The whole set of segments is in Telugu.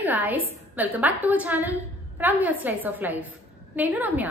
Hi guys, welcome back to our channel Ramya Slice of Life. నేను రమ్య.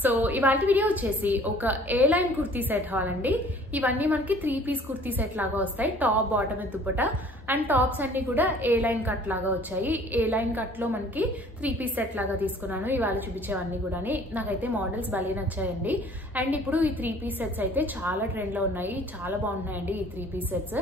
సో ఇవాల్టి వీడియో వచ్చేసి ఒక ఏ లైన్ కుర్తీ సెట్ హాల్ అండి. ఇవన్నీ మనకి 3 పీస్ కుర్తీ సెట్ లాగా వస్తాయి. Top bottom with dupatta and tops అన్ని కూడా ఏ లైన్ కట్ లాగా వచ్చాయి. ఏ లైన్ కట్ లో మనకి 3 పీస్ సెట్ లాగా తీసుకున్నాను. ఇవాళ చూపించేవన్నీ కూడా నాకైతే మోడల్స్ భలే నచ్చాయండి. అండ్ ఇప్పుడు ఈ 3 పీస్ సెట్స్ అయితే చాలా ట్రెండ్ లో ఉన్నాయి. చాలా బాగున్నాయండి ఈ 3 పీస్ సెట్స్.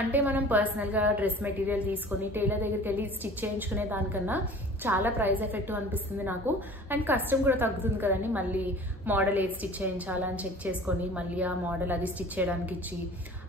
అంటే మనం పర్సనల్ గా డ్రెస్ మెటీరియల్ తీసుకొని టైలర్ దగ్గరికి వెళ్ళి స్టిచ్ చేయించుకునే దానికన్నా చాలా ప్రైస్ ఎఫెక్టివ్ అనిపిస్తుంది నాకు. అండ్ కష్టం కూడా తగ్గుతుంది కదండి. మళ్ళీ మోడల్ ఏది స్టిచ్ చేయించాలని చెక్ చేసుకొని మళ్ళీ ఆ మోడల్ అది స్టిచ్ చేయడానికి ఇచ్చి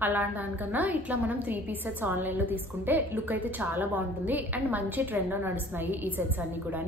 అలాంటి దానికన్నా ఇట్లా మనం 3 పీస్ సెట్స్ ఆన్లైన్ లో తీసుకుంటే లుక్ అయితే చాలా బాగుంటుంది. అండ్ మంచి ట్రెండ్ లో నడుస్తున్నాయి ఈ సెట్స్ అన్ని కూడా.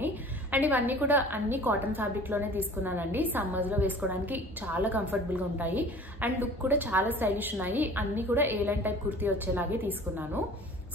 అండ్ ఇవన్నీ కూడా అన్ని కాటన్ ఫ్యాబ్రిక్ లోనే తీసుకున్నానండి. సమ్మర్స్ లో వేసుకోవడానికి చాలా కంఫర్టబుల్ గా ఉంటాయి. అండ్ లుక్ కూడా చాలా స్టైలిష్ ఉన్నాయి. అన్ని కూడా ఏ లైన్ టైప్ కుర్తీ వచ్చేలాగే తీసుకున్నాను.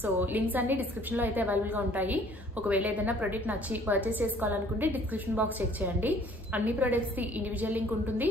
సో లింక్స్ అన్ని డిస్క్రిప్షన్ లో అయితే అవైలబుల్ గా ఉంటాయి. ఒకవేళ ఏదైనా ప్రోడక్ట్ నచ్చి పర్చేస్ చేసుకోవాలనుకుంటే డిస్క్రిప్షన్ బాక్స్ చెక్ చేయండి. అన్ని ప్రొడక్ట్స్ ది ఇండివిజువల్ లింక్ ఉంటుంది.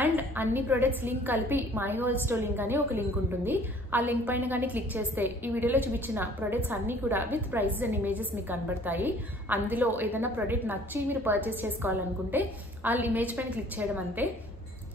అండ్ అన్ని ప్రొడక్ట్స్ లింక్ కలిపి మై హోల్ స్టోర్ లింక్ అని ఒక లింక్ ఉంటుంది. ఆ లింక్ పైన కానీ క్లిక్ చేస్తే ఈ వీడియోలో చూపించిన ప్రొడక్ట్స్ అన్ని కూడా విత్ ప్రైసెస్ అండ్ ఇమేజెస్ మీకు కనబడతాయి. అందులో ఏదైనా ప్రొడక్ట్ నచ్చి మీరు పర్చేస్ చేసుకోవాలనుకుంటే ఆ ఇమేజ్ పైన క్లిక్ చేయడం అంతే.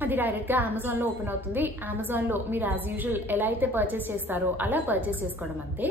అది డైరెక్ట్ గా అమెజాన్ లో ఓపెన్ అవుతుంది. అమెజాన్ లో మీరు యాజ్ యూజువల్ ఎలా అయితే పర్చేస్ చేస్తారో అలా పర్చేస్ చేసుకోవడం అంతే.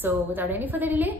So without any further delay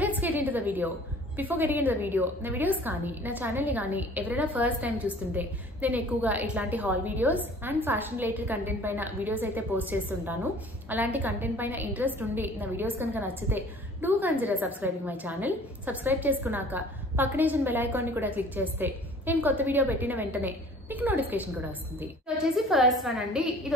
let's get into the video. Before getting into the video, నా వీడియోస్ కానీ నా ఛానల్ని కానీ ఎవరైనా ఫస్ట్ టైం చూస్తుంటే నేను ఎక్కువగా ఇట్లాంటి hall videos and fashion related content పైన వీడియోస్ అయితే పోస్ట్ చేస్తుంటాను. అలాంటి కంటెంట్ పైన ఇంట్రెస్ట్ ఉండి నా వీడియోస్ కనుక నచ్చితే do consider subscribing my channel. Subscribe చేసుకున్నాక పక్కనే బెల్ ఐకాన్ ని కూడా క్లిక్ చేస్తే నేను కొత్త వీడియో పెట్టిన వెంటనే మీకు నోటిఫికేషన్ కూడా వస్తుంది. ఇది వచ్చేసి ఫస్ట్ వన్ అండి. ఇది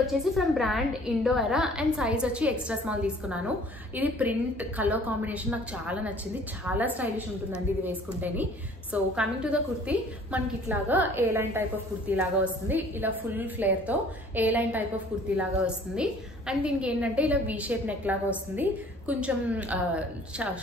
వచ్చేసి ఫ్రమ్ బ్రాండ్ ఇండోఎరా అండ్ సైజ్ వచ్చి ఎక్స్ట్రా స్మాల్ తీసుకున్నాను. ఇది ప్రింట్ కలర్ కాంబినేషన్ నాకు చాలా నచ్చింది. చాలా స్టైలిష్ ఉంటుందండి ఇది వేసుకుంటేని. So coming to the kurti, మనకి ఇట్లాగా A line type of kurti లాగా వస్తుంది. ఇలా ఫుల్ ఫ్లేర్ తో A line type of kurti లాగా వస్తుంది. అండ్ దీనికి ఏంటంటే ఇలా వీ షేప్ నెక్ లాగా వస్తుంది. కొంచెం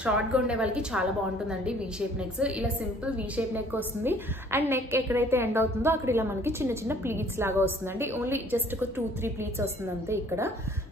షార్ట్ గా ఉండే వాళ్ళకి చాలా బాగుంటుందండి వీ షేప్ నెక్స్. ఇలా సింపుల్ వీ షేప్ నెక్ వస్తుంది. అండ్ నెక్ ఎక్కడైతే ఎండ్ అవుతుందో అక్కడ ఇలా మనకి చిన్న చిన్న ప్లీట్స్ లాగా వస్తుందండి. ఓన్లీ జస్ట్ ఒక 2-3 ప్లీట్స్ వస్తుంది అంతే. ఇక్కడ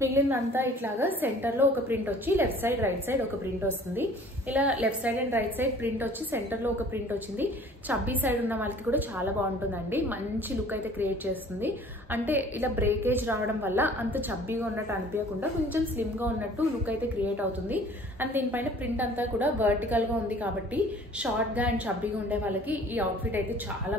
మిగిలినంతా ఇట్లాగా సెంటర్ లో ఒక ప్రింట్ వచ్చి లెఫ్ట్ సైడ్ రైట్ సైడ్ ఒక ప్రింట్ వస్తుంది. ఇలా left side and right side print వచ్చి సెంటర్ లో ఒక ప్రింట్ వచ్చింది. చబ్బీ సైడ్ ఉన్న వాళ్ళకి కూడా చాలా బాగుంటుందండి. మంచి లుక్ అయితే క్రియేట్ చేస్తుంది. అంటే ఇలా బ్రేకేజ్ రావడం వల్ల అంత చబ్బీగా ఉన్నట్టు అనిపించకుండా కొంచెం స్లిమ్ గా ఉన్నట్టు లుక్ అయితే క్రియేట్ అవుతుంది. అండ్ దీనిపైన ప్రింట్ అంతా కూడా వర్టికల్ గా ఉంది కాబట్టి షార్ట్ గా అండ్ చబ్బీగా ఉండే వాళ్ళకి ఈ అవుట్ఫిట్ అయితే చాలా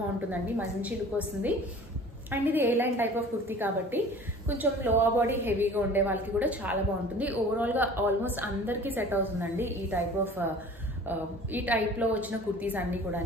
బాగుంటుందండి. మంచి లుక్ వస్తుంది. అండ్ ఇది ఏ లైన్ టైప్ ఆఫ్ కుర్తీ కాబట్టి కొంచెం లోవర్ బాడీ హెవీగా ఉండే వాళ్ళకి కూడా చాలా బాగుంటుంది. ఓవరాల్ గా ఆల్మోస్ట్ అందరికీ సెట్ అవుతుందండి ఈ టైప్ లో వచ్చిన కుర్తీస్ అన్ని కూడా.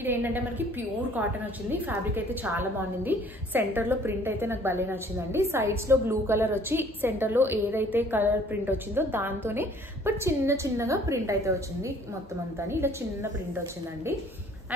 ఇది ఏంటంటే మనకి ప్యూర్ కాటన్ వచ్చింది. ఫ్యాబ్రిక్ అయితే చాలా బాగుంది. సెంటర్ లో ప్రింట్ అయితే నాకు భలే నచ్చిందండి. సైడ్స్ లో బ్లూ కలర్ వచ్చి సెంటర్ లో ఏదైతే కలర్ ప్రింట్ వచ్చిందో దాంతోనే బట్ చిన్నగా ప్రింట్ అయితే వచ్చింది. మొత్తం అంతా ఇలా చిన్న ప్రింట్ వచ్చిందండి.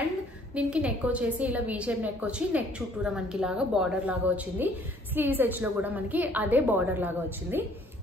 అండ్ దీనికి నెక్ వచ్చేసి ఇలా వీ షేప్ నెక్ వచ్చి నెక్ చుట్టూరా మనకి ఇలాగా బార్డర్ లాగా వచ్చింది. స్లీవ్స్ ఎడ్జ్ లో కూడా మనకి అదే బార్డర్ లాగా వచ్చింది.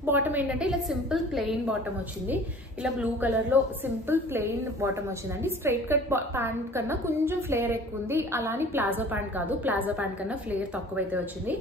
బాటమ్ ఏంటంటే ఇలా సింపుల్ ప్లెయిన్ బాటమ్ వచ్చింది. ఇలా బ్లూ కలర్ లో సింపుల్ ప్లెయిన్ బాటమ్ వచ్చిందండి. స్ట్రైట్ కట్ ప్యాంట్ కన్నా కొంచెం ఫ్లేర్ ఎక్కువ ఉంది. అలాని ప్లాజో ప్యాంట్ కాదు, ప్లాజో ప్యాంట్ కన్నా ఫ్లేర్ తక్కువ అయితే వచ్చింది.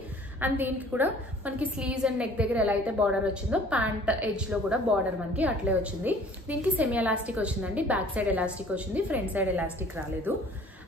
అండ్ దీనికి కూడా మనకి స్లీవ్స్ అండ్ నెక్ దగ్గర ఎలా అయితే బార్డర్ వచ్చిందో ప్యాంట్ ఎడ్జ్ లో కూడా బార్డర్ మనకి అట్లే వచ్చింది. దీనికి సెమీ ఎలాస్టిక్ వచ్చిందండి. బ్యాక్ సైడ్ ఎలాస్టిక్ వచ్చింది, ఫ్రంట్ సైడ్ ఎలాస్టిక్ రాలేదు.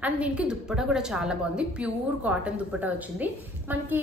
అండ్ దీనికి దుప్పటా కూడా చాలా బాగుంది. ప్యూర్ కాటన్ దుప్పటా వచ్చింది. మనకి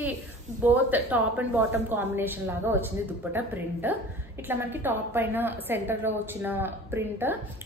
both top and bottom combination లాగా వచ్చింది దుప్పటా ప్రింట్. ఇట్లా మనకి టాప్ పైన సెంటర్ లో వచ్చిన ప్రింట్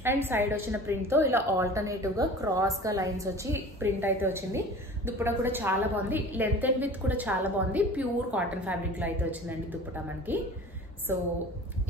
అండ్ సైడ్ వచ్చిన ప్రింట్ తో ఇలా ఆల్టర్నేటివ్ గా క్రాస్ గా లైన్స్ వచ్చి ప్రింట్ అయితే వచ్చింది. దుప్పటా కూడా చాలా బాగుంది. లెంత్ అండ్ విత్ కూడా చాలా బాగుంది. ప్యూర్ కాటన్ ఫ్యాబ్రిక్ లో అయితే వచ్చిందండి దుప్పటా మనకి. సో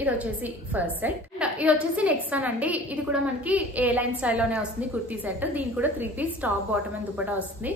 ఇది వచ్చేసి ఫస్ట్ సెట్. ఇది వచ్చేసి నెక్స్ట్ వన్ అండి. ఇది కూడా మనకి ఏ లైన్ స్టైల్లోనే వస్తుంది కుర్తీ సెట్. దీనికి కూడా 3 piece top bottom and dupatta వస్తుంది.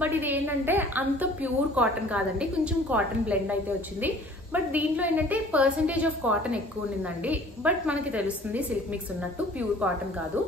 బట్ ఇది ఏంటంటే అంత ప్యూర్ కాటన్ కాదండి, కొంచెం కాటన్ బ్లెండ్ అయితే వచ్చింది. బట్ దీంట్లో ఏంటంటే పర్సెంటేజ్ ఆఫ్ కాటన్ ఎక్కువ ఉండిందండి. బట్ మనకి తెలుస్తుంది సిల్క్ మిక్స్ ఉన్నట్టు, ప్యూర్ కాటన్ కాదు.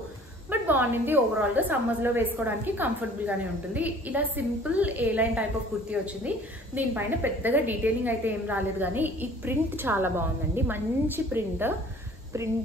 బట్ బాగుంది. ఓవరాల్ గా సమ్మర్స్ లో వేసుకోవడానికి కంఫర్టబుల్ గానే ఉంటుంది. ఇలా simple A line type of kurti వచ్చింది. దీనిపైన పెద్దగా డీటెయిలింగ్ అయితే ఏం రాలేదు, కానీ ఈ ప్రింట్ చాలా బాగుందండి. మంచి ప్రింట్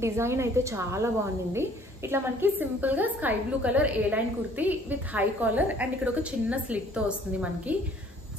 డిజైన్ అయితే చాలా బాగుంది. ఇట్లా మనకి సింపుల్ గా sky blue colour A line kurti with high caller and ఇక్కడ ఒక చిన్న స్లిట్ తో వస్తుంది. మనకి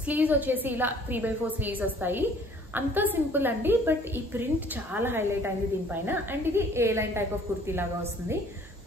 స్లీవ్స్ వచ్చేసి ఇలా 3/4 స్లీవ్స్ వస్తాయి. అంతా సింపుల్ అండి. బట్ ఈ ప్రింట్ చాలా హైలైట్ అయింది దీనిపైన. అండ్ ఇది ఏ లైన్ టైప్ ఆఫ్ కుర్తీ లాగా వస్తుంది.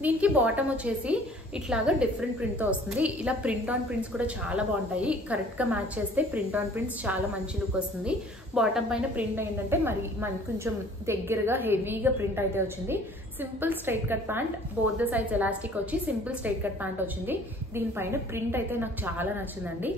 దీనికి బాటమ్ వచ్చేసి ఇట్లాగా డిఫరెంట్ ప్రింట్తో వస్తుంది. ఇలా ప్రింట్ ఆన్ ప్రింట్స్ కూడా చాలా బాగుంటాయి. కరెక్ట్గా మ్యాచ్ చేస్తే ప్రింట్ ఆన్ ప్రింట్స్ చాలా మంచి లుక్ వస్తుంది. బాటమ్ పైన ప్రింట్ ఏంటంటే మరి మనకి కొంచెం దగ్గరగా హెవీగా ప్రింట్ అయితే వచ్చింది. Simple straight cut pant, both the sides elastic వచ్చి సింపుల్ స్ట్రైట్ కట్ ప్యాంట్ వచ్చింది. దీనిపైన ప్రింట్ అయితే నాకు చాలా నచ్చిందండి.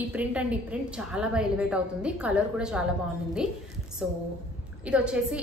ఈ ప్రింట్ అండ్ ఈ ప్రింట్ చాలా బాగా ఎలివేట్ అవుతుంది. కలర్ కూడా చాలా బాగుంది. సో ఇది వచ్చేసి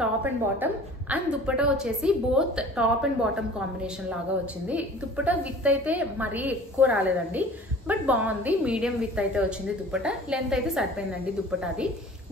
top and bottom. And dupatta వచ్చేసి both top and bottom combination లాగా వచ్చింది. దుప్పటా విత్ అయితే మరీ ఎక్కువ రాలేదండి, బట్ బాగుంది. మీడియం విత్ అయితే వచ్చింది దుప్పటా. లెంత్ అయితే సరిపోయిందండి దుప్పటాది.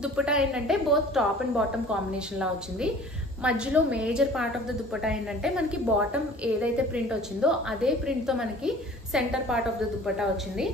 దుప్పటా ఏంటంటే both top and bottom combination లా వచ్చింది. మధ్యలో major part of the dupatta ఏంటంటే మనకి బాటమ్ ఏదైతే ప్రింట్ వచ్చిందో అదే ప్రింట్తో మనకి centre part of the dupatta వచ్చింది.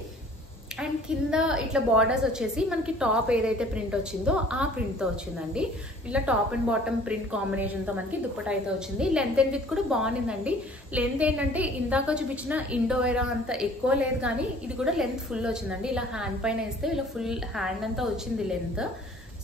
అండ్ కింద ఇట్లా బార్డర్స్ వచ్చేసి మనకి టాప్ ఏదైతే ప్రింట్ వచ్చిందో ఆ ప్రింట్తో వచ్చిందండి. ఇలా టాప్ అండ్ బాటమ్ ప్రింట్ కాంబినేషన్తో మనకి దుప్పటా అయితే వచ్చింది. లెంత్ అండ్ విత్ కూడా బాగుందండి. లెంత్ ఏంటంటే ఇందాక చూపించిన ఇండోవేరా అంత ఎక్కువ లేదు, కానీ ఇది కూడా లెంత్ ఫుల్ వచ్చిందండి. ఇలా హ్యాండ్ పైన వేస్తే ఇలా ఫుల్ హ్యాండ్ అంతా వచ్చింది లెంత్.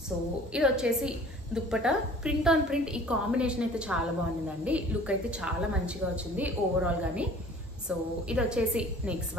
సో ఇది వచ్చేసి దుప్పటా. ప్రింట్ ఆన్ ప్రింట్ ఈ కాంబినేషన్ అయితే చాలా బాగుందండి. లుక్ అయితే చాలా మంచిగా వచ్చింది ఓవరాల్ గానీ. సో ఇది వచ్చేసి నెక్స్ట్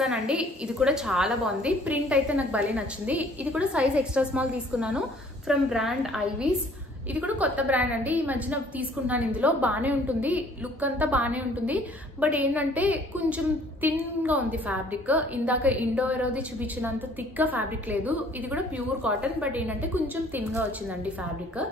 వన్ అండి. ఇది కూడా చాలా బాగుంది. ప్రింట్ అయితే నాకు భలే నచ్చింది. ఇది కూడా సైజ్ ఎక్స్ట్రా స్మాల్ తీసుకున్నాను ఫ్రమ్ బ్రాండ్ ఐవీస్. ఇది కూడా కొత్త బ్రాండ్ అండి, ఈ మధ్యన తీసుకుంటున్నాను. ఇందులో బాగానే ఉంటుంది, లుక్ అంతా బాగానే ఉంటుంది. బట్ ఏంటంటే కొంచెం థిన్గా ఉంది ఫ్యాబ్రిక్. ఇందాక ఇండోవేరోది చూపించినంత థిక్గా ఫ్యాబ్రిక్ లేదు. ఇది కూడా ప్యూర్ కాటన్, బట్ ఏంటంటే కొంచెం థిన్గా వచ్చిందండి fabric.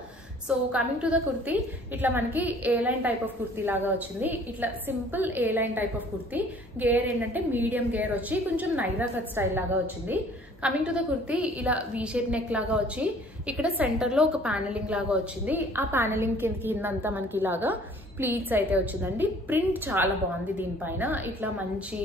So coming to the kurti, ఇట్లా మనకి ఏ లైన్ టైప్ ఆఫ్ కుర్తీ లాగా వచ్చింది. ఇట్లా simple A line type of kurti. Gear ఏంటంటే మీడియం గేర్ వచ్చి కొంచెం నైరా కట్ స్టైల్ లాగా వచ్చింది. కమింగ్ టు ద కుర్తీ, ఇలా వీ షేప్ నెక్ లాగా వచ్చి ఇక్కడ సెంటర్ లో ఒక ప్యానలింగ్ లాగా వచ్చింది. ఆ ప్యానలింగ్ కిందంతా మనకి ఇలాగా ప్లీట్స్ అయితే వచ్చిందండి. ప్రింట్ చాలా బాగుంది. దీనిపైన ఇట్లా మంచి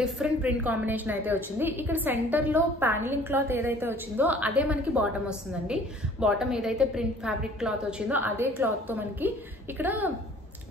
డిఫరెంట్ ప్రింట్ కాంబినేషన్ అయితే వచ్చింది. ఇక్కడ సెంటర్ లో ప్యానలింగ్ క్లాత్ ఏదైతే వచ్చిందో అదే మనకి బాటమ్ వస్తుందండి. బాటమ్ ఏదైతే ప్రింట్ ఫ్యాబ్రిక్ క్లాత్ వచ్చిందో అదే క్లాత్ తో మనకి ఇక్కడ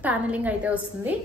ప్యానలింగ్ అయితే వస్తుంది.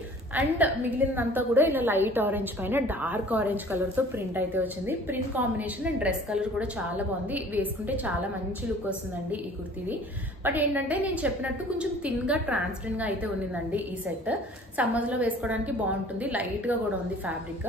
అండ్ మిగిలినంతా కూడా ఇలా లైట్ ఆరెంజ్ పైన డార్క్ ఆరెంజ్ కలర్ తో ప్రింట్ అయితే వచ్చింది. Print combination and dress colour కూడా చాలా బాగుంది. వేసుకుంటే చాలా మంచి లుక్ వస్తుందండి ఈ కుర్తీది. బట్ ఏంటంటే నేను చెప్పినట్టు కొంచెం థిన్ గా ట్రాన్స్పరెంట్ గా అయితే ఉండిందండి ఈ సెట్. సమ్మర్స్ లో వేసుకోవడానికి బాగుంటుంది. లైట్ గా కూడా ఉంది ఫ్యాబ్రిక్.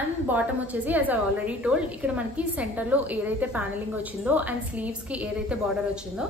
అండ్ బాటమ్ వచ్చేసి యాజ్ ఐ ఆల్రెడీ టోల్డ్, ఇక్కడ మనకి సెంటర్ లో ఏదైతే ప్యానలింగ్ వచ్చిందో అండ్ స్లీవ్స్ కి ఏదైతే బార్డర్ వచ్చిందో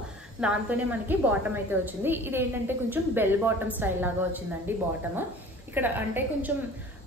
దాంతోనే మనకి బాటమ్ అయితే వచ్చింది. ఇది ఏంటంటే కొంచెం బెల్ బాటమ్ స్టైల్ లాగా వచ్చిందండి బాటమ్. ఇక్కడ అంటే కొంచెం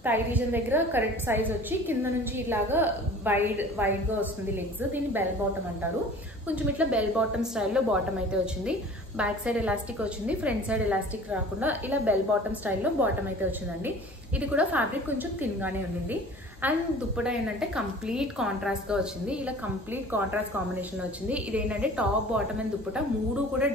థై రీజన్ దగ్గర కరెక్ట్ సైజ్ వచ్చి కింద నుంచి ఇలాగా వైడ్ గా వస్తుంది లెగ్స్. దీన్ని బెల్ బాటమ్ అంటారు. కొంచెం ఇట్లా బెల్ బాటమ్ స్టైల్లో బాటమ్ అయితే వచ్చింది. బ్యాక్ సైడ్ ఎలాస్టిక్ వచ్చింది, ఫ్రంట్ సైడ్ ఎలాస్టిక్ రాకుండా ఇలా బెల్ బాటమ్ స్టైల్లో బాటమ్ అయితే వచ్చిందండి. ఇది కూడా ఫ్యాబ్రిక్ కొంచెం థిన్ గానే ఉండింది. అండ్ దుప్పటా ఏంటంటే కంప్లీట్ కాంట్రాస్ట్ గా వచ్చింది. ఇలా కంప్లీట్ కాంట్రాస్ట్ కాంబినేషన్ లో వచ్చింది. ఇదేంటంటే టాప్ బాటమ్ అండ్ దుప్పటా మూడు కూడా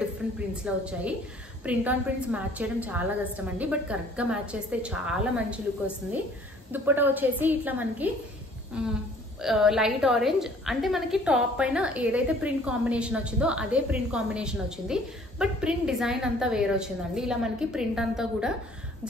డిఫరెంట్ ప్రింట్స్ లో వచ్చాయి. ప్రింట్ ఆన్ ప్రింట్స్ మ్యాచ్ చేయడం చాలా కష్టం అండి, బట్ కరెక్ట్ గా మ్యాచ్ చేస్తే చాలా మంచి లుక్ వస్తుంది. దుప్పటా వచ్చేసి ఇట్లా మనకి లైట్ ఆరెంజ్, అంటే మనకి టాప్ పైన ఏదైతే ప్రింట్ కాంబినేషన్ వచ్చిందో అదే ప్రింట్ కాంబినేషన్ వచ్చింది. బట్ ప్రింట్ డిజైన్ అంతా వేరే వచ్చిందండి. ఇలా మనకి ప్రింట్ అంతా కూడా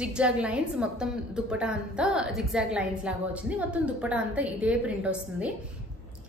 జిగ్జాగ్ లైన్స్, మొత్తం దుప్పటా అంతా జిగ్జాగ్ లైన్స్ లాగా వచ్చింది. మొత్తం దుప్పటా అంతా ఇదే ప్రింట్ వస్తుంది.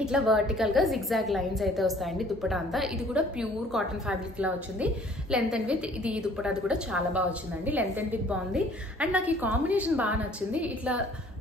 ఇట్లా వర్టికల్ గా జిగ్జాగ్ లైన్స్ అయితే వస్తాయండి దుప్పటా అంతా. ఇది కూడా ప్యూర్ కాటన్ ఫ్యాబ్రిక్ లా వచ్చింది. లెంత్ అండ్ విత్ ఇది దుప్పటాది కూడా చాలా బాగా వచ్చిందండి. లెంత్ అండ్ విత్ బాగుంది. అండ్ నాకు ఈ కాంబినేషన్ బాగా నచ్చింది. ఇట్లా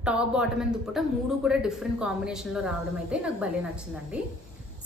టాప్ బాటమ్ అండ్ దుప్పటా మూడు కూడా డిఫరెంట్ కాంబినేషన్ లో రావడం అయితే నాకు భలే నచ్చిందండి.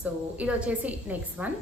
సో ఇది వచ్చేసి నెక్స్ట్ వన్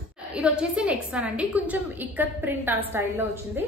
అండి. కొంచెం ఇక్కత్ ప్రింట్ ఆ స్టైల్లో వచ్చింది.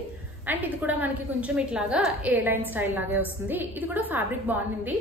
అండ్ ఇది కూడా మనకి కొంచెం ఇట్లాగా ఏ లైన్ స్టైల్ లాగే వస్తుంది. ఇది కూడా ఫ్యాబ్రిక్ బాగుంది.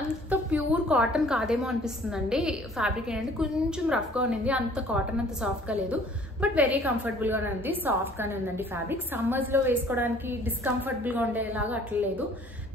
అంత ప్యూర్ కాటన్ కాదేమో అనిపిస్తుందండి. ఫ్యాబ్రిక్ ఏంటంటే కొంచెం రఫ్ గా ఉంది. అంత కాటన్ అంత సాఫ్ట్ గా లేదు, బట్ వెరీ కంఫర్టబుల్ గానే ఉంది. సాఫ్ట్ గానే ఉందండి ఫ్యాబ్రిక్. సమ్మర్స్ లో వేసుకోవడానికి డిస్కంఫర్టబుల్ గా ఉండేలాగా అట్లా లేదు.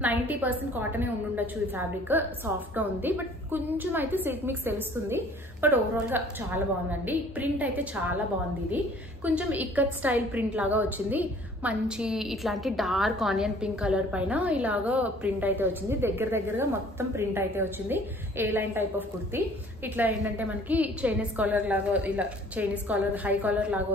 90% కాటనే ఉండుండొచ్చు. ఈ ఫ్యాబ్రిక్ సాఫ్ట్ గా ఉంది, బట్ కొంచెం అయితే సిల్క్ మిక్స్ తెలుస్తుంది. బట్ ఓవరాల్ గా చాలా బాగుందండి. ప్రింట్ అయితే చాలా బాగుంది. ఇది కొంచెం ఇక్కత్ స్టైల్ ప్రింట్ లాగా వచ్చింది. మంచి ఇట్లాంటి డార్క్ ఆనియన్ పింక్ కలర్ పైన ఇలాగా ప్రింట్ అయితే వచ్చింది. దగ్గరగా మొత్తం ప్రింట్ అయితే వచ్చింది. ఏ లైన్ టైప్ ఆఫ్ కుర్తీ. ఇట్లా ఏంటంటే మనకి చైనీస్ కాలర్ లాగా, ఇలా చైనీస్ కాలర్ హై కాలర్ లాగా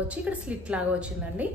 వచ్చి ఇక్కడ స్లిట్ లాగా వచ్చిందండి.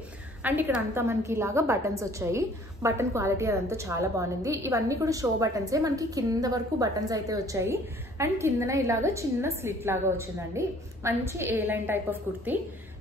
అండ్ ఇక్కడ అంతా మనకి ఇలాగా బటన్స్ వచ్చాయి. బటన్ క్వాలిటీ అదంతా చాలా బాగుంది. ఇవన్నీ కూడా షో బటన్సే. మనకి కింద వరకు బటన్స్ అయితే వచ్చాయి. అండ్ కిందన ఇలాగా చిన్న స్లిట్ లాగా వచ్చిందండి. మంచి ఏ లైన్ టైప్ ఆఫ్ కుర్తీ.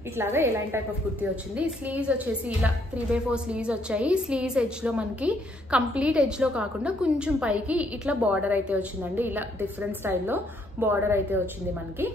ఇట్లాగా ఎలాంటి టైప్ ఆఫ్ కుర్తీ వచ్చింది. స్లీవ్స్ వచ్చేసి ఇలా 3/4 స్లీవ్స్ వచ్చాయి. స్లీవ్స్ ఎడ్జ్లో మనకి కంప్లీట్ ఎడ్జ్లో కాకుండా కొంచెం పైకి ఇట్లా బార్డర్ అయితే వచ్చిందండి. ఇలా డిఫరెంట్ స్టైల్లో బార్డర్ అయితే వచ్చింది మనకి.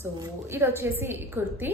సో ఇది వచ్చేసి కుర్తీ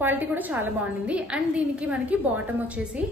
క్వాలిటీ కూడా చాలా బాగుంది. అండ్ దీనికి మనకి బాటమ్ వచ్చేసి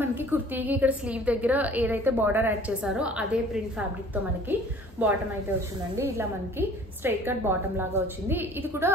మనకి కుర్తీకి ఇక్కడ స్లీవ్ దగ్గర ఏదైతే బార్డర్ యాడ్ చేశారో అదే ప్రింట్ ఫ్యాబ్రిక్ తో మనకి బాటమ్ అయితే వచ్చిందండి. ఇలా మనకి స్ట్రైట్ కట్ బాటమ్ లాగా వచ్చింది. ఇది కూడా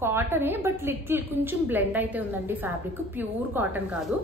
కాటనే, బట్ లిటిల్ కొంచెం బ్లెండ్ అయితే ఉందండి ఫ్యాబ్రిక్. ప్యూర్ కాటన్ కాదు,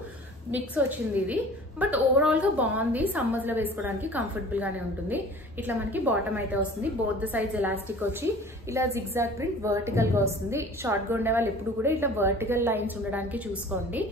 మిక్స్ వచ్చింది ఇది. బట్ ఓవరాల్ గా బాగుంది. సమ్మర్స్ లో వేసుకోవడానికి కంఫర్టబుల్ గానే ఉంటుంది. ఇట్లా మనకి బాటమ్ అయితే వస్తుంది. బోత్ ద సైడ్స్ ఎలాస్టిక్ వచ్చి ఇలా జిగ్జాగ్ ప్రింట్ వర్టికల్ గా వస్తుంది. షార్ట్ గా ఉండే వాళ్ళు ఎప్పుడు కూడా ఇట్లా వర్టికల్ లైన్స్ ఉండడానికి చూసుకోండి.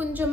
కొంచెం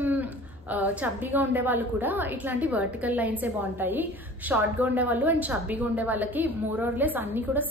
చబ్బీగా ఉండే వాళ్ళు కూడా ఇట్లాంటి వర్టికల్ లైన్సే బాగుంటాయి. షార్ట్ గా ఉండే వాళ్ళు అండ్ చబ్బీగా ఉండే వాళ్ళకి మోర్ ఆర్ లెస్ అన్ని కూడా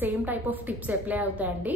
same type of tips apply అవుతాయండి.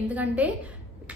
ఎందుకంటే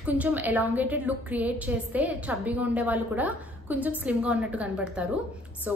కొంచెం ఎలాంగేటెడ్ లుక్ క్రియేట్ చేస్తే చబ్బీగా ఉండే వాళ్ళు కూడా కొంచెం స్లిమ్ గా ఉన్నట్టు కనబడతారు. సో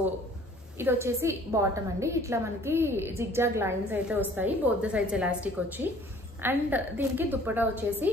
ఇది వచ్చేసి బాటమ్ అండి. ఇట్లా మనకి జిగ్జాగ్ లైన్స్ అయితే వస్తాయి. బోత్ ద సైడ్స్ ఎలాస్టిక్ వచ్చి. అండ్ దీనికి దుప్పటా వచ్చేసి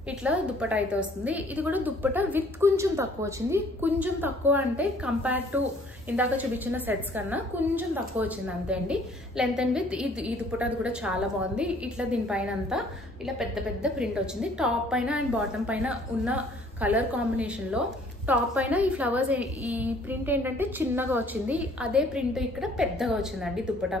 ఇట్లా దుప్పటా అయితే వస్తుంది. ఇది కూడా దుప్పటా విత్ కొంచెం తక్కువ వచ్చింది. కొంచెం తక్కువ అంటే కంపేర్ టు ఇందాక చూపించిన సెట్స్ కన్నా కొంచెం తక్కువ వచ్చింది అంతే అండి. లెంత్ అండ్ విత్ ఈ దుప్పటాది కూడా చాలా బాగుంది. ఇట్లా దీనిపైన అంతా ఇలా పెద్ద పెద్ద ప్రింట్ వచ్చింది. టాప్ పైన అండ్ బాటమ్ పైన ఉన్న కలర్ కాంబినేషన్ లో టాప్ పైన ఈ ఫ్లవర్స్ ఈ ప్రింట్ ఏంటంటే చిన్నగా వచ్చింది. అదే ప్రింట్ ఇక్కడ పెద్దగా వచ్చిందండి దుప్పటా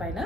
పైన.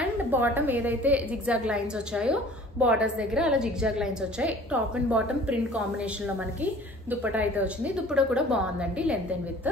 అండ్ బాటమ్ ఏదైతే జిగ్జాగ్ లైన్స్ వచ్చాయో బార్డర్స్ దగ్గర అలా జిగ్జాగ్ లైన్స్ వచ్చాయి. Top and bottom print combination లో మనకి దుప్పటా అయితే వచ్చింది. దుప్పటా కూడా బాగుందండి. లెంత్ అండ్ విత్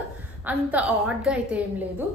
అంత ఆడ్ గా అయితే ఏం లేదు.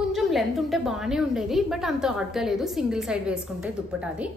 కొంచెం లెంత్ ఉంటే బాగానే ఉండేది, బట్ అంత ఆడ్ గా లేదు సింగిల్ సైడ్ వేసుకుంటే దుప్పటాది.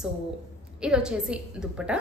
సో ఇది వచ్చేసి dupatta.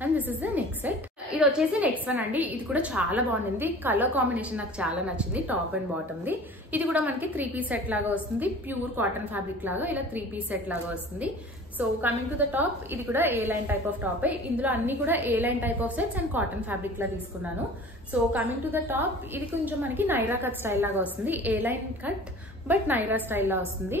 And this is the next set. ఇది వచ్చేసి నెక్స్ట్ వన్ అండి. ఇది కూడా చాలా బాగుంది. కలర్ కాంబినేషన్ నాకు చాలా నచ్చింది. Top and bottom the. ఇది కూడా మనకి 3 పీస్ సెట్ లాగా వస్తుంది. ప్యూర్ కాటన్ ఫ్యాబ్రిక్ లాగా ఇలా 3 పీస్ సెట్ లాగా వస్తుంది. So coming to the top, ఇది కూడా A line type of top. ఇందులో అన్ని కూడా A line type of sets and cotton fabric లా తీసుకున్నాను. So coming to the top, ఇది కొంచెం మనకి నైరా కట్ స్టైల్ లాగా వస్తుంది. A line cut but Naira style లా వస్తుంది.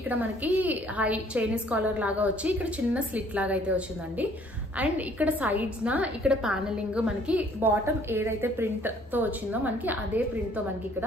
ఇక్కడ మనకి హై చైనీస్ కాలర్ లాగా వచ్చి ఇక్కడ చిన్న స్లిట్ లాగా అయితే వచ్చిందండి. అండ్ ఇక్కడ సైడ్స్ నా ఇక్కడ ప్యానలింగ్ మనకి బాటమ్ ఏదైతే ప్రింట్ తో వచ్చిందో మనకి అదే ప్రింట్ తో మనకి ఇక్కడ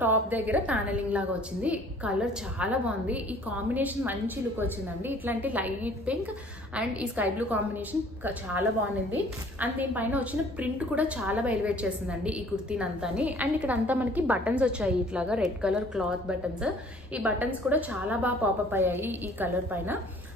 టాప్ దగ్గర ప్యానలింగ్ లాగా వచ్చింది. కలర్ చాలా బాగుంది. ఈ కాంబినేషన్ మంచి లుక్ వచ్చిందండి. ఇట్లాంటి లైట్ పింక్ అండ్ ఈ స్కై బ్లూ కాంబినేషన్ చాలా బాగుంది. అండ్ దీనిపైన వచ్చిన ప్రింట్ కూడా చాలా బాగా ఎలివేట్ చేసిందండి ఈ కుర్తీని అంతాని. అండ్ ఇక్కడ అంతా మనకి బటన్స్ వచ్చాయి ఇట్లాగా రెడ్ కలర్ క్లాత్ బటన్స్. ఈ బటన్స్ కూడా చాలా బాగా పాపప్ అయ్యాయి ఈ కలర్ పైన.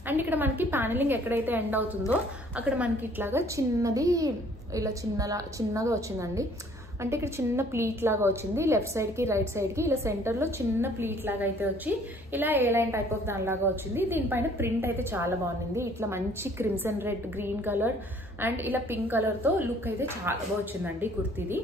అండ్ ఇక్కడ మనకి ప్యానలింగ్ ఎక్కడైతే ఎండ్ అవుతుందో అక్కడ మనకి ఇట్లాగా చిన్నది ఇలా చిన్నగా వచ్చిందండి. అంటే ఇక్కడ చిన్న ప్లీట్ లాగా వచ్చింది. లెఫ్ట్ సైడ్ కి రైట్ సైడ్ కి ఇలా సెంటర్ లో చిన్న ప్లీట్ లాగా అయితే వచ్చి ఇలా ఏ లైన్ టైప్ ఆఫ్ దానిలాగా వచ్చింది. దీనిపైన ప్రింట్ అయితే చాలా బాగుంది. ఇట్లా మంచి crimson red, green colour and ఇలా పింక్ కలర్ తో లుక్ అయితే చాలా బాగా వచ్చిందండి కుర్తీది.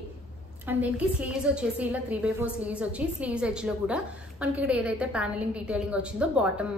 అండ్ దీనికి స్లీవ్స్ వచ్చేసి ఇలా 3/4 స్లీవ్స్ వచ్చి స్లీవ్స్ ఎడ్జ్ లో కూడా మనకి ఇక్కడ ఏదైతే ప్యానలింగ్ డీటెయిలింగ్ వచ్చిందో బాటమ్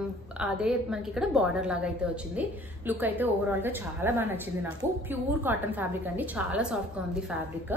అదే మనకి ఇక్కడ బార్డర్ లాగా అయితే వచ్చింది. లుక్ అయితే ఓవరాల్ గా చాలా బాగా నచ్చింది నాకు. ప్యూర్ కాటన్ ఫ్యాబ్రిక్ అండి. చాలా సాఫ్ట్ గా ఉంది ఫ్యాబ్రిక్.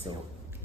సో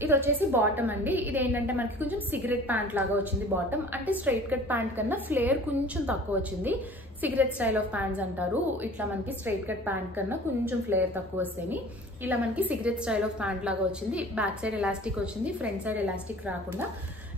ఇది వచ్చేసి బాటమ్ అండి. ఇది ఏంటంటే మనకి కొంచెం సిగరెట్ ప్యాంట్ లాగా వచ్చింది బాటమ్. అంటే స్ట్రైట్ కట్ ప్యాంట్ కన్నా ఫ్లేర్ కొంచెం తక్కువ వచ్చింది. సిగరెట్ స్టైల్ ఆఫ్ ప్యాంట్స్ అంటారు. ఇట్లా మనకి స్ట్రైట్ కట్ ప్యాంట్ కన్నా కొంచెం ఫ్లేర్ తక్కువ వస్తేని ఇలా మనకి సిగరెట్ స్టైల్ ఆఫ్ ప్యాంట్ లాగా వచ్చింది. బ్యాక్ సైడ్ ఎలాస్టిక్ వచ్చింది. ఫ్రంట్ సైడ్ ఎలాస్టిక్ రాకుండా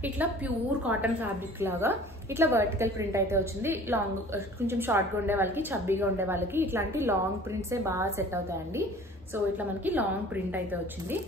ఇట్లా ప్యూర్ కాటన్ ఫ్యాబ్రిక్ లాగా ఇట్లా వర్టికల్ ప్రింట్ అయితే వచ్చింది. లాంగ్ కొంచెం షార్ట్ గా ఉండే వాళ్ళకి, చబ్బీగా ఉండే వాళ్ళకి ఇట్లాంటి లాంగ్ ప్రింట్సే బాగా సెట్ అవుతాయండి. సో ఇట్లా మనకి లాంగ్ ప్రింట్ అయితే వచ్చింది.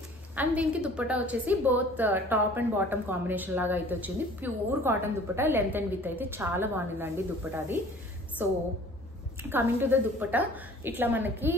అండ్ దీనికి దుప్పటా వచ్చేసి both top and bottom combination లాగా అయితే వచ్చింది. Pure cotton dupatta. Length and width అయితే చాలా బాగుందండి దుప్పటాది. So coming to the dupatta, ఇట్లా మనకి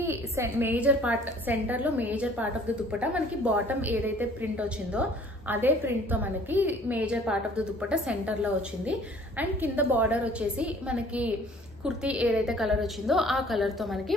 మేజర్ పార్ట్ సెంటర్ లో major part of the dupatta మనకి బాటమ్ ఏదైతే ప్రింట్ వచ్చిందో అదే ప్రింట్ తో మనకి major part of the dupatta centre లో వచ్చింది. అండ్ కింద బార్డర్ వచ్చేసి మనకి కుర్తీ ఏదైతే కలర్ వచ్చిందో ఆ కలర్ తో మనకి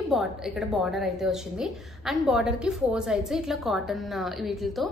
ఇక్కడ బార్డర్ అయితే వచ్చింది. అండ్ బార్డర్ కి 4 సైడ్స్ ఇట్లా కాటన్ వీటితో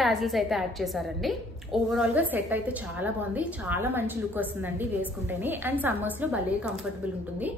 టాజిల్స్ అయితే యాడ్ చేశారండి. ఓవరాల్ గా సెట్ అయితే చాలా బాగుంది. చాలా మంచి లుక్ వస్తుందండి వేసుకుంటేనే. అండ్ సమ్మర్స్ లో భలే కంఫర్టబుల్ ఉంటుంది.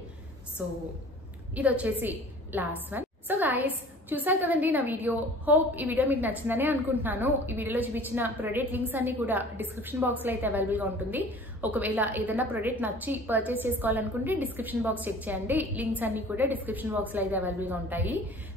సో ఇది వచ్చేసి లాస్ట్ వన్. సో గైస్ చూసారు కదండి నా వీడియో. హోప్ ఈ వీడియో మీకు నచ్చిందనే అనుకుంటున్నాను. ఈ వీడియోలో చూపించిన ప్రొడక్ట్ లింక్స్ అన్ని కూడా డిస్క్రిప్షన్ బాక్స్ లో అయితే అవైలబుల్ గా ఉంటుంది. ఒకవేళ ఏదైనా ప్రొడక్ట్ నచ్చి పర్చేస్ చేసుకోవాలనుకుంటే డిస్క్రిప్షన్ బాక్స్ చెక్ చేయండి. లింక్స్ అన్ని కూడా డిస్క్రిప్షన్ బాక్స్ లో అయితే అవైలబుల్ గా ఉంటాయి.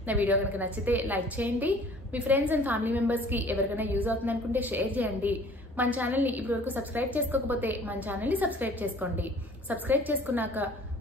నా వీడియో కనుక నచ్చితే లైక్ చేయండి. మీ ఫ్రెండ్స్ అండ్ ఫ్యామిలీ మెంబర్స్ కి ఎవరికైనా యూజ్ అవుతుంది అనుకుంటే షేర్ చేయండి. మన ఛానల్ ని ఇప్పటివరకు సబ్స్క్రైబ్ చేసుకోకపోతే మన ఛానల్ ని సబ్స్క్రైబ్ చేసుకోండి. సబ్స్క్రైబ్ చేసుకున్నాక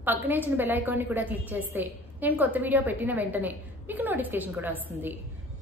పక్కనే చిన్న బెల్ ఐకాన్ ని కూడా క్లిక్ చేస్తే నేను కొత్త వీడియో పెట్టిన వెంటనే మీకు నోటిఫికేషన్ కూడా వస్తుంది.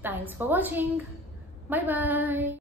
Thanks for watching. Bye bye.